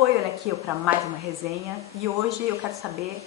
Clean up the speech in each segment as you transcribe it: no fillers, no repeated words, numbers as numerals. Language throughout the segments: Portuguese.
Oi, olha aqui eu para mais uma resenha e hoje eu quero saber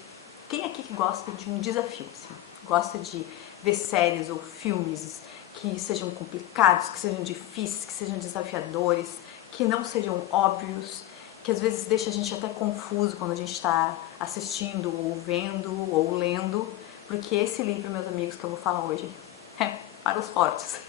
quem aqui que gosta de um desafio, assim, gosta de ver séries ou filmes que sejam complicados, que sejam difíceis, que sejam desafiadores, que não sejam óbvios, que às vezes deixa a gente até confuso quando a gente está assistindo ou vendo ou lendo, porque esse livro, meus amigos, que eu vou falar hoje é para os fortes.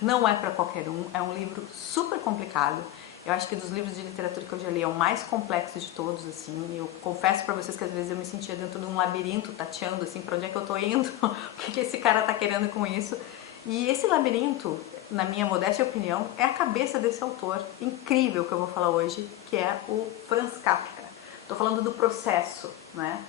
Não é para qualquer um, é um livro super complicado. Eu acho que dos livros de literatura que eu já li é o mais complexo de todos, assim. Eu confesso para vocês que às vezes eu me sentia dentro de um labirinto, tateando, assim, para onde é que eu tô indo, o que esse cara tá querendo com isso. E esse labirinto, na minha modesta opinião, é a cabeça desse autor incrível que eu vou falar hoje, que é o Franz Kafka. Tô falando do Processo, né?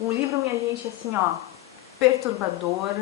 Um livro, minha gente, assim, ó, perturbador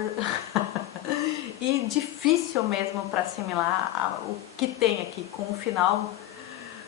e difícil mesmo para assimilar o que tem aqui, com um final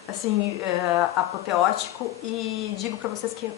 assim apoteótico. E digo para vocês que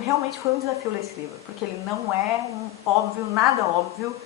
realmente foi um desafio ler esse livro, porque ele não é óbvio, nada óbvio,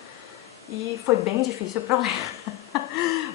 e foi bem difícil para ler.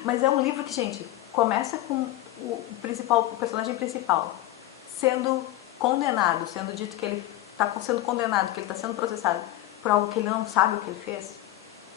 Mas é um livro que, gente, começa com o personagem principal sendo condenado, sendo dito que ele está sendo condenado, que ele está sendo processado por algo que ele não sabe o que ele fez.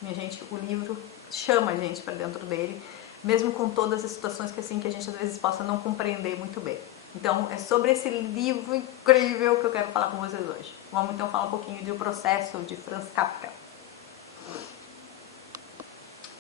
Minha gente, o livro chama a gente para dentro dele, mesmo com todas as situações que assim que a gente às vezes possa não compreender muito bem. Então é sobre esse livro incrível que eu quero falar com vocês hoje. Vamos então falar um pouquinho de O Processo, de Franz Kafka.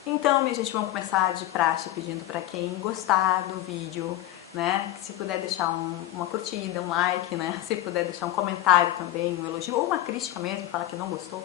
Então, minha gente, vamos começar de praxe pedindo para quem gostar do vídeo, né, se puder deixar uma curtida, um like, né, se puder deixar um comentário também, um elogio ou uma crítica mesmo, falar que não gostou,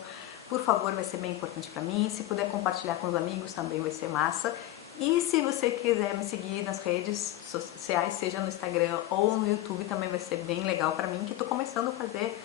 por favor, vai ser bem importante para mim. Se puder compartilhar com os amigos também vai ser massa. E se você quiser me seguir nas redes sociais, seja no Instagram ou no YouTube, também vai ser bem legal para mim, que estou começando a fazer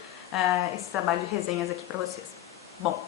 esse trabalho de resenhas aqui para vocês. Bom,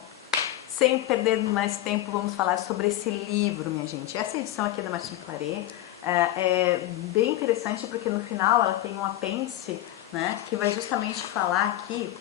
sem perder mais tempo, vamos falar sobre esse livro, minha gente. Essa edição aqui da Martin Claret é bem interessante, porque no final ela tem um apêndice, né, que vai justamente falar aqui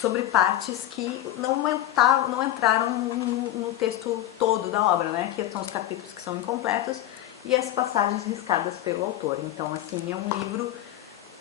sobre partes que não entraram no texto todo da obra, né, que são os capítulos que são incompletos e as passagens riscadas pelo autor. Então, assim, é um livro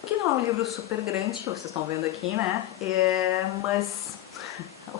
que não é um livro super grande, que vocês estão vendo aqui, né, mas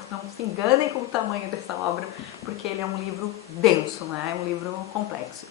não se enganem com o tamanho dessa obra, porque ele é um livro denso, né? É um livro complexo.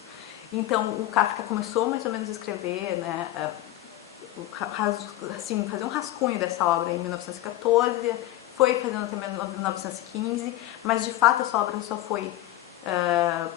Então, o Kafka começou mais ou menos a escrever, né, assim, fazer um rascunho dessa obra em 1914, foi fazendo até 1915, mas de fato essa obra só foi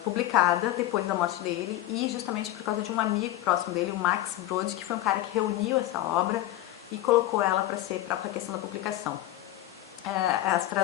publicada depois da morte dele, e justamente por causa de um amigo próximo dele, o Max Brod, que foi um cara que reuniu essa obra e colocou ela para ser para a questão da publicação.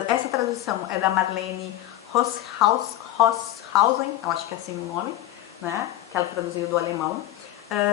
Essa tradução é da Marlene Rosshausen, eu acho que é assim o nome, né, que ela traduziu do alemão.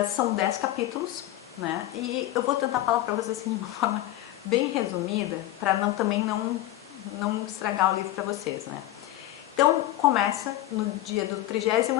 São 10 capítulos, né, e eu vou tentar falar para vocês assim, de uma forma bem resumida, para também não estragar o livro para vocês, né. Então, começa no dia do 30º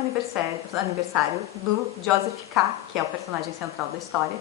aniversário do Joseph K., que é o personagem central da história.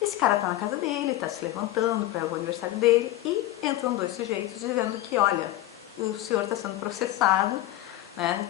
Esse cara tá na casa dele, tá se levantando para o aniversário dele, e entram dois sujeitos dizendo que, olha, o senhor está sendo processado, né,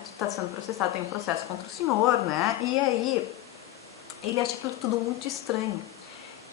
tem um processo contra o senhor, né, e aí ele acha aquilo tudo muito estranho.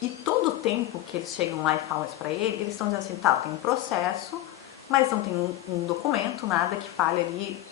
E todo o tempo que eles chegam lá e falam isso pra ele, eles estão dizendo assim, tá, tem um processo, mas não tem um documento, nada que fale ali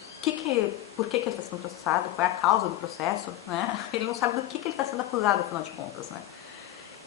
por que ele está sendo processado, qual é a causa do processo, né, ele não sabe do que ele está sendo acusado, afinal de contas, né.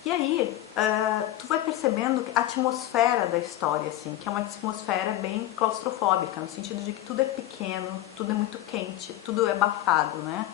E aí, tu vai percebendo a atmosfera da história, assim, que é uma atmosfera bem claustrofóbica, no sentido de que tudo é pequeno, tudo é muito quente, tudo é abafado, né?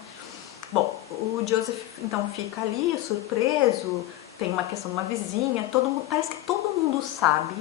Bom, o Joseph então fica ali, surpreso, tem uma questão de uma vizinha, parece que todo mundo sabe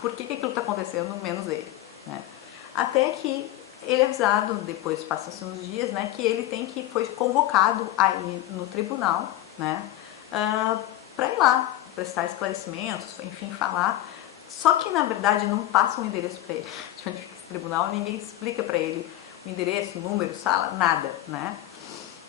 por que aquilo está acontecendo, menos ele, né? Até que ele é avisado, depois passam-se uns dias, né, que foi convocado aí no tribunal, né, para ir lá, prestar esclarecimentos, enfim, falar. Só que, na verdade, não passa um endereço para ele, de onde fica esse tribunal, ninguém explica para ele o endereço, número, sala, nada, né?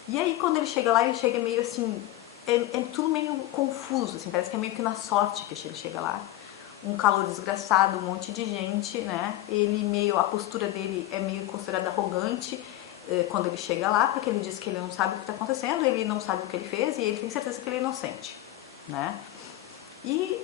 E aí, quando ele chega lá, ele chega meio assim, é tudo meio confuso, assim, parece que é meio que na sorte que ele chega lá. Um calor desgraçado, um monte de gente, né? A postura dele é meio considerada arrogante quando ele chega lá, porque ele diz que ele não sabe o que está acontecendo, ele não sabe o que ele fez e ele tem certeza que ele é inocente. né? E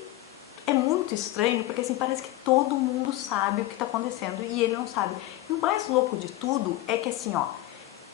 é muito estranho, porque assim, parece que todo mundo sabe o que está acontecendo e ele não sabe. E o mais louco de tudo é que assim, ó,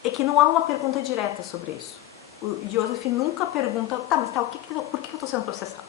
é que não há uma pergunta direta sobre isso. O Joseph nunca pergunta, tá, mas tá, por que eu estou sendo processado?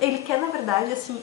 Ele quer, na verdade, assim,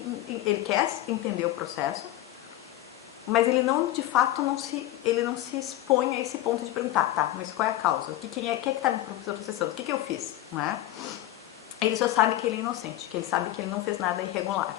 ele quer entender o processo, mas ele não, de fato, ele não se expõe a esse ponto de perguntar, tá, mas qual é a causa? Quem é que está me processando? O que eu fiz? Não é? Ele só sabe que ele é inocente, que ele sabe que ele não fez nada irregular,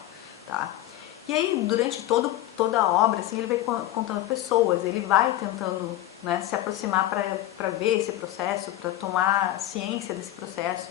tá? E aí, durante toda a obra, assim, ele vai contando pessoas, ele vai tentando, né, se aproximar para ver esse processo, para tomar ciência desse processo.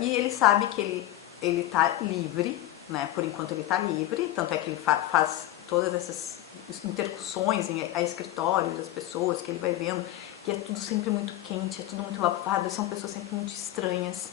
E ele sabe que ele está livre, né, por enquanto ele está livre, tanto é que ele faz todas essas intercussões a escritórios das pessoas, que ele vai vendo que é tudo sempre muito quente, é tudo muito babado, são pessoas sempre muito estranhas,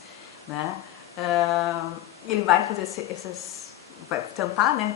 né? Ele vai fazer vai tentar, né,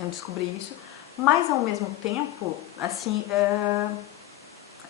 descobrir isso, mas ao mesmo tempo, assim,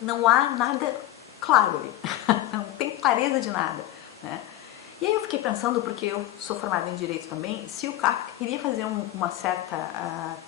não há nada claro ali, não tem clareza de nada, né? E aí eu fiquei pensando, porque eu sou formada em Direito também, se o Kafka queria fazer uma certa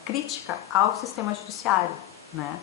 crítica ao sistema judiciário, né?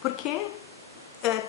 Porque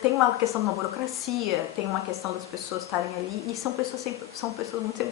tem uma questão da burocracia, tem uma questão das pessoas estarem ali, e são pessoas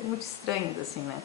muito estranhas, assim, né?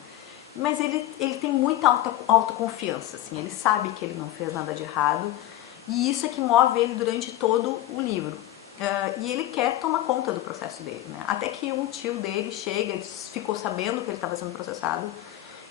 Mas ele tem muita autoconfiança, assim, ele sabe que ele não fez nada de errado, e isso é que move ele durante todo o livro. E ele quer tomar conta do processo dele, né? Até que um tio dele chega, ficou sabendo que ele estava sendo processado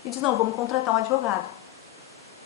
e diz, não, vamos contratar um advogado.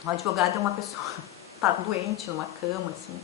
O advogado é uma pessoa tá doente numa cama, assim,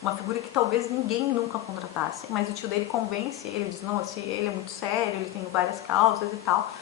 uma figura que talvez ninguém nunca contratasse, mas o tio dele convence ele, diz, não, assim, ele é muito sério, ele tem várias causas e tal.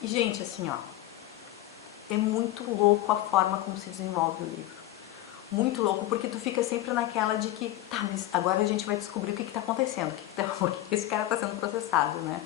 E, gente, assim, ó, é muito louco a forma como se desenvolve o livro. Muito louco, porque tu fica sempre naquela de que, tá, mas agora a gente vai descobrir o que está acontecendo, por que esse cara está sendo processado, né?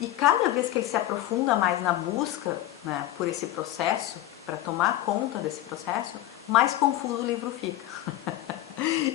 E cada vez que ele se aprofunda mais na busca, né, por esse processo, para tomar conta desse processo, mais confuso o livro fica.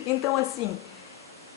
Então, assim,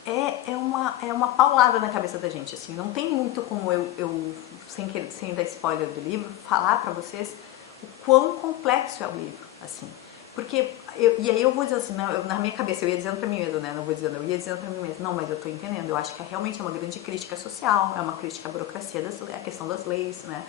é uma paulada na cabeça da gente, assim, não tem muito como eu sem dar spoiler do livro, falar para vocês o quão complexo é o livro, assim. Porque, e aí eu vou dizer assim, na minha cabeça, eu ia dizendo pra mim mesmo, né, não vou dizendo, eu ia dizendo pra mim mesmo, não, mas eu tô entendendo, eu acho que realmente é uma grande crítica social, é uma crítica à burocracia, a questão das leis, né.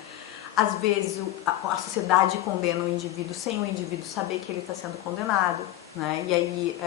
Às vezes a sociedade condena o indivíduo sem o indivíduo saber que ele está sendo condenado, né, e aí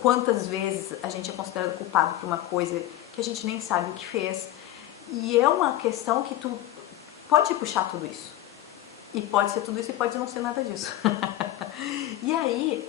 quantas vezes a gente é considerado culpado por uma coisa que a gente nem sabe o que fez, e é uma questão que tu pode puxar tudo isso. E pode ser tudo isso e pode não ser nada disso. E aí,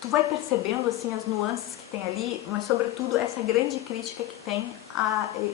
tu vai percebendo assim as nuances que tem ali, mas sobretudo essa grande crítica que tem,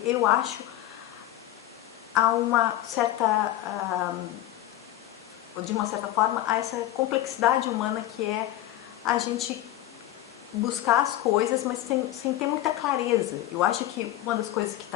eu acho, a uma certa, de uma certa forma, a essa complexidade humana que é a gente buscar as coisas, mas sem ter muita clareza. Eu acho que uma das coisas que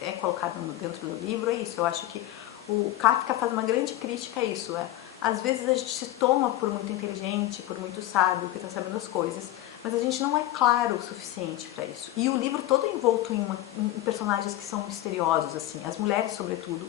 é colocada dentro do livro é isso. Eu acho que o Kafka faz uma grande crítica a isso. Às vezes a gente se toma por muito inteligente, por muito sábio, que está sabendo as coisas, mas a gente não é claro o suficiente para isso. E o livro todo é envolto em personagens que são misteriosos, assim. As mulheres, sobretudo,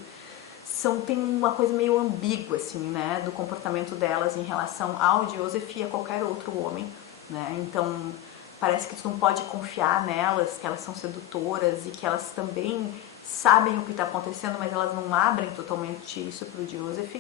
tem uma coisa meio ambígua, assim, né, do comportamento delas em relação ao Joseph e a qualquer outro homem, né? Então parece que tu não pode confiar nelas, que elas são sedutoras e que elas também sabem o que está acontecendo, mas elas não abrem totalmente isso para o Joseph.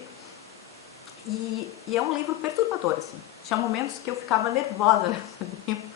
E é um livro perturbador, assim. Tinha momentos que eu ficava nervosa lendo livro,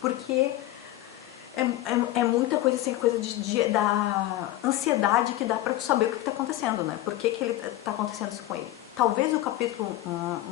porque é muita coisa, assim, coisa da ansiedade que dá para tu saber o que está acontecendo, né? Por que ele está acontecendo isso com ele. Talvez o capítulo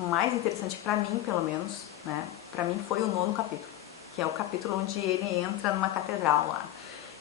mais interessante para mim, pelo menos, né? Para mim foi o 9º capítulo, que é o capítulo onde ele entra numa catedral lá.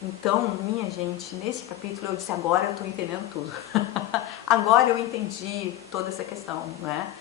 Então, minha gente, nesse capítulo eu disse, agora eu estou entendendo tudo. Agora eu entendi toda essa questão, né?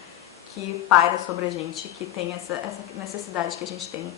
Que paira sobre a gente, que tem essa necessidade que a gente tem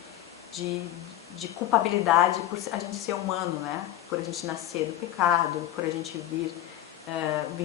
de culpabilidade por a gente ser humano, né? Por a gente nascer do pecado, por a gente vir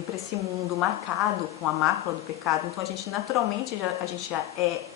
para esse mundo marcado com a mácula do pecado. Então a gente naturalmente a gente já é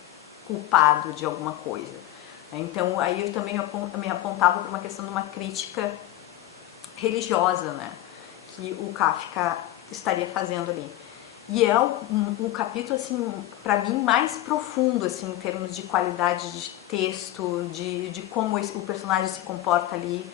culpado de alguma coisa. Então aí eu também me apontava para uma questão de uma crítica religiosa, né? Que o Kafka estaria fazendo ali. E é um capítulo, assim, para mim, mais profundo, assim, em termos de qualidade de texto, de como o personagem se comporta ali.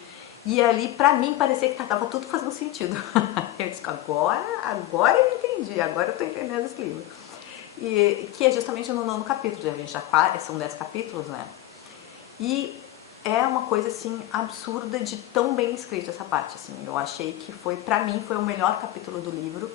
E ali, pra mim, parecia que tava tudo fazendo sentido. Eu disse, agora eu entendi, agora eu tô entendendo esse livro. E, que é justamente no 9º capítulo, a gente já são 10 capítulos, né? E é uma coisa, assim, absurda de tão bem escrito essa parte, assim. Eu achei que foi, pra mim, foi o melhor capítulo do livro.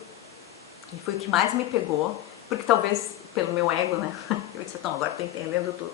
E foi o que mais me pegou, porque talvez pelo meu ego, né? Eu disse, não, agora tô entendendo tudo.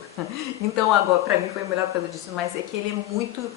Então agora, pra mim foi o melhor pelo disso, mas é que ele é muito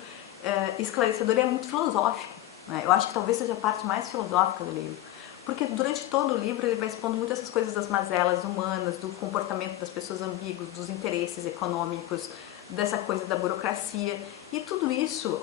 esclarecedor e é muito filosófico, né? Eu acho que talvez seja a parte mais filosófica do livro. Porque durante todo o livro ele vai expondo muito essas coisas das mazelas humanas, do comportamento das pessoas ambíguas, dos interesses econômicos, dessa coisa da burocracia. E tudo isso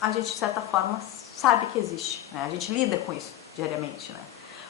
a gente, de certa forma, sabe que existe, né? A gente lida com isso diariamente, né?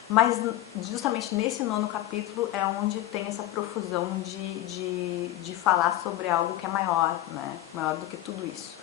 Mas justamente nesse 9º capítulo é onde tem essa profusão de falar sobre algo que é maior, né? Maior do que tudo isso.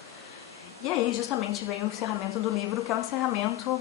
E aí justamente vem o encerramento do livro, que é um encerramento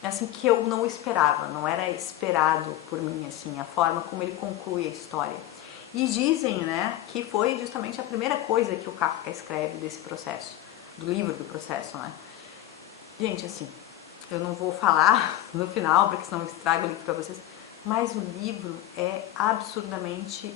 assim que eu não esperava, não era esperado por mim, assim, a forma como ele conclui a história. E dizem, né, que foi justamente a primeira coisa que o Kafka escreve desse processo, do livro do processo, né? Gente, assim, eu não vou falar no final, porque senão eu estrago o livro pra vocês, mas o livro é absurdamente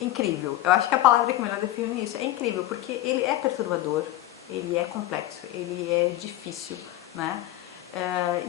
incrível. Eu acho que a palavra que melhor define isso é incrível, porque ele é perturbador, ele é complexo, ele é difícil, né?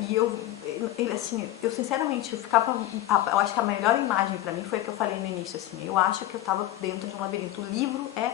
E assim, eu sinceramente, eu acho que a melhor imagem pra mim foi a que eu falei no início, assim, eu acho que eu tava dentro de um labirinto. O livro é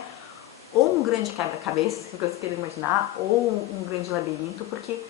ou um grande quebra-cabeças, que você queira imaginar, ou um grande labirinto, porque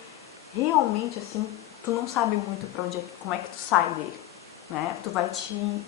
realmente, assim, tu não sabe muito pra onde, como é que tu sai dele, né? Tu vai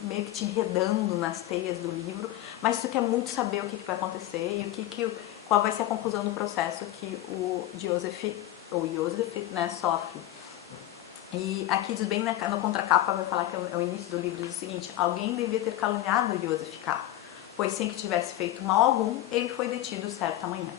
meio que te enredando nas teias do livro, mas tu quer muito saber o que vai acontecer e qual vai ser a conclusão do processo que o Joseph, né, sofre. E aqui diz bem no contracapa, vai falar que é o início do livro, diz o seguinte: alguém devia ter caluniado Joseph K., pois sem que tivesse feito mal algum, ele foi detido certa manhã.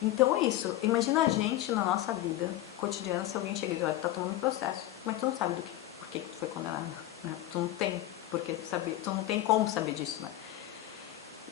Então é isso, imagina a gente na nossa vida cotidiana, se alguém chega e diz, olha, tu tá tomando um processo, mas tu não sabe por que tu foi condenado, né? Tu não tem saber, tu não tem como saber disso, né?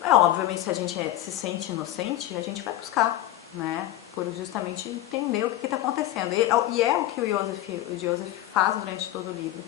Obviamente, se a gente se sente inocente, a gente vai buscar, né? Por justamente entender o que está acontecendo. E é o que o Joseph faz durante todo o livro.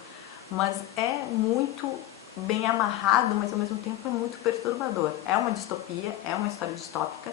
Mas é muito bem amarrado, mas ao mesmo tempo é muito perturbador. É uma distopia, é uma história distópica,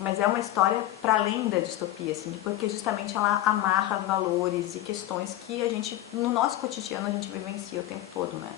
mas é uma história para além da distopia, assim, porque justamente ela amarra valores e questões que a gente, no nosso cotidiano, a gente vivencia o tempo todo, né?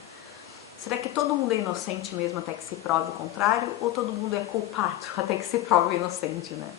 Será que todo mundo é inocente mesmo até que se prove o contrário? Ou todo mundo é culpado até que se prove inocente, né?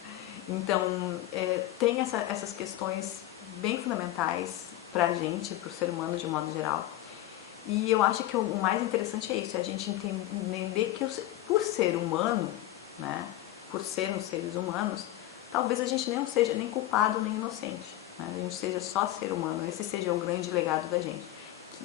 Então, tem essas questões bem fundamentais pra gente, pro ser humano de modo geral. E eu acho que o mais interessante é isso, é a gente entender que por ser humano, né, por sermos seres humanos, talvez a gente não seja nem culpado nem inocente, né? A gente seja só ser humano, esse seja o grande legado da gente.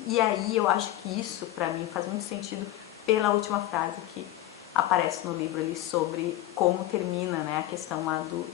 E aí eu acho que isso, pra mim, faz muito sentido pela última frase que aparece no livro ali sobre como termina, né, a questão lá do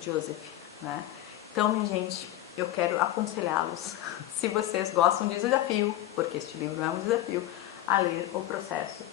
Joseph, né? Então, minha gente, eu quero aconselhá-los, se vocês gostam de desafio, porque este livro é um desafio, a ler O Processo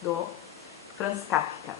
do Franz Kafka.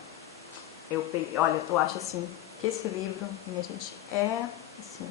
Olha, eu acho assim que esse livro, minha gente, é assim,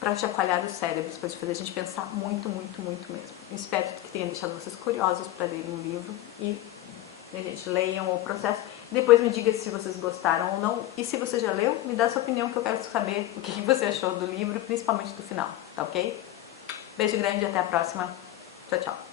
para chacoalhar os cérebros, para fazer a gente pensar muito, muito, muito mesmo. Espero que tenha deixado vocês curiosos para lerem o livro e, gente, leiam O Processo. E depois me diga se vocês gostaram ou não. E se você já leu, me dá a sua opinião, que eu quero saber o que você achou do livro, principalmente do final, tá ok? Beijo grande e até a próxima. Tchau, tchau.